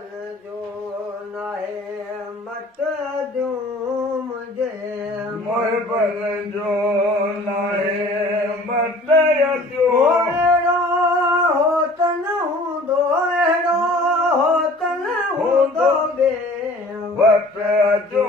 बन जो नाहे मत दूं मुझे मोह बन जो नाहे मत जो अहिड़ो होत न हूंदो अहिड़ो होत न हूंदो ॿे वट जो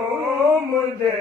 मुझे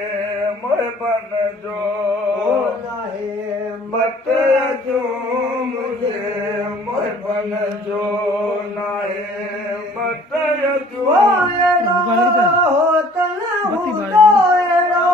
मोह बन जो नाहे मत जो मुझे मोह बन जो नाहे मत जो अहिड़ो होत न हूंदो अहिड़ो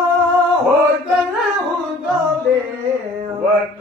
होत न हूंदो ॿे वट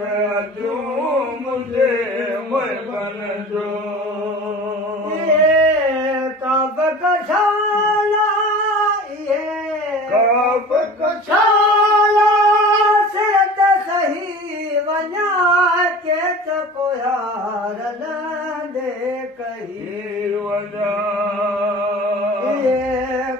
जो मुझे मोह बन जो कब कछाला कब कछाला से त सही वञा के त कोयार न दे कही वजा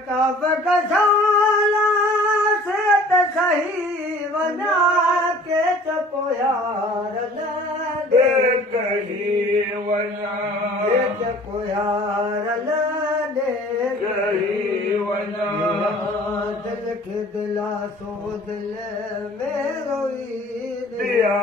कब कछाला से त सही वञा के त कोयार न दे कही वजा कोयार न दे कही वजा दिल खे दिलासो दिल में रोई दिया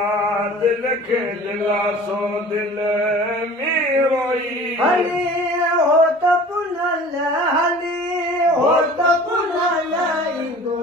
दिल खे दिलासो दिल में रोई हली हो त पुनल हली हो त पुनल ईंदो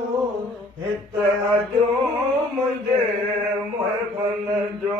हित अजो मुझे मोह बन जो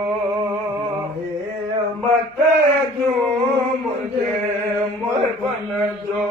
मत जो मुझे मोह बन जो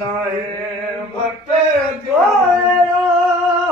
नाहे मत जो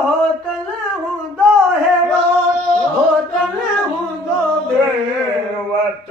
हो त न हूंदो हेड़ो हो त न हूंदो वट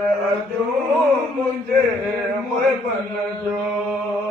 जो मुझे मोह बन जो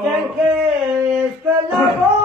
जंहिंखे इश्क लॻो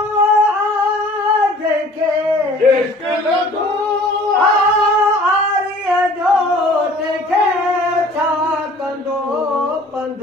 जंहिंखे इश्क लॻो आरीअ जो तंहिंखे छा कंदो पंध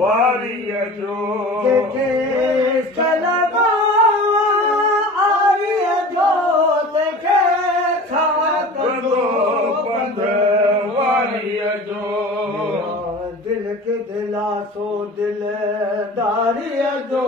वारीअ जो जंहिंखे इश्क लॻो आरीअ जो तंहिंखे छा कंदो पंध वारीअ जो दिल खे दिलासो दिलदारीअ जो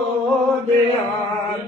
दिया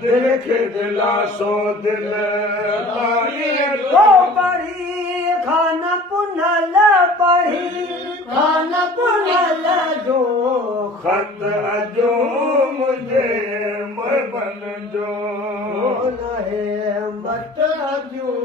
दिल खे दिलासो दिल दारीअ तो जो पढ़ी खान पुनल पढ़ी खान पुनल जो खत अजो मुझे मोह बन जो नहे मत जूं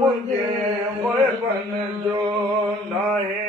मुझे मोह बन जो नाहे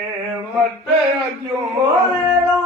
मत अजो अहिड़ो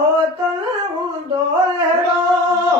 होत न हूंदो अहिड़ो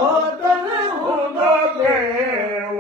होत न हूंदो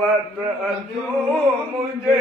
वट अजो मुझे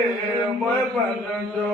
मोह बन जो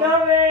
चवे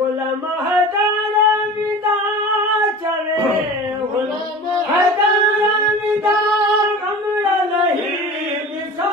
गुलाम हैदर विदा चवे गुलाम हैदर विदा कमल नहीं दिसा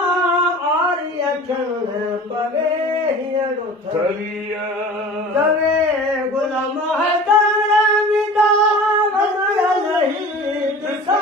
आरी अखियुनि पवे हीअरो थरिया चवे गुलाम हैदर विदा कमल नहीं दिसा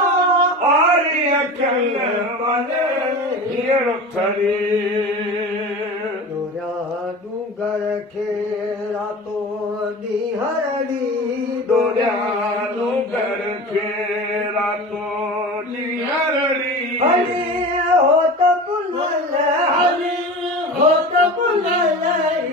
आरी अखियल वाले हीअर थरी दोरिया डूंगर खे रातो ॾींहरड़ी दोरिया डूंगर खे रातो ॾींहरड़ी हली हो त पुनल हली हो त पुनल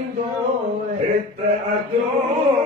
ईंदो हित अजो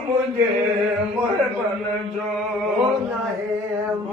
मुझे मोह बन जो नाहे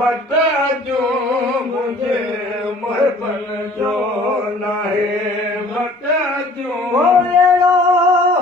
मत अजो मुझे मोह बन जो नाहे मत अजो अहिड़ो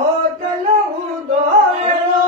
होत न हूंदो अहिड़ो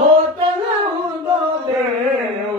होत न हूंदो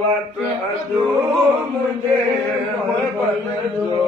वट अजो मुझे मोह बन जो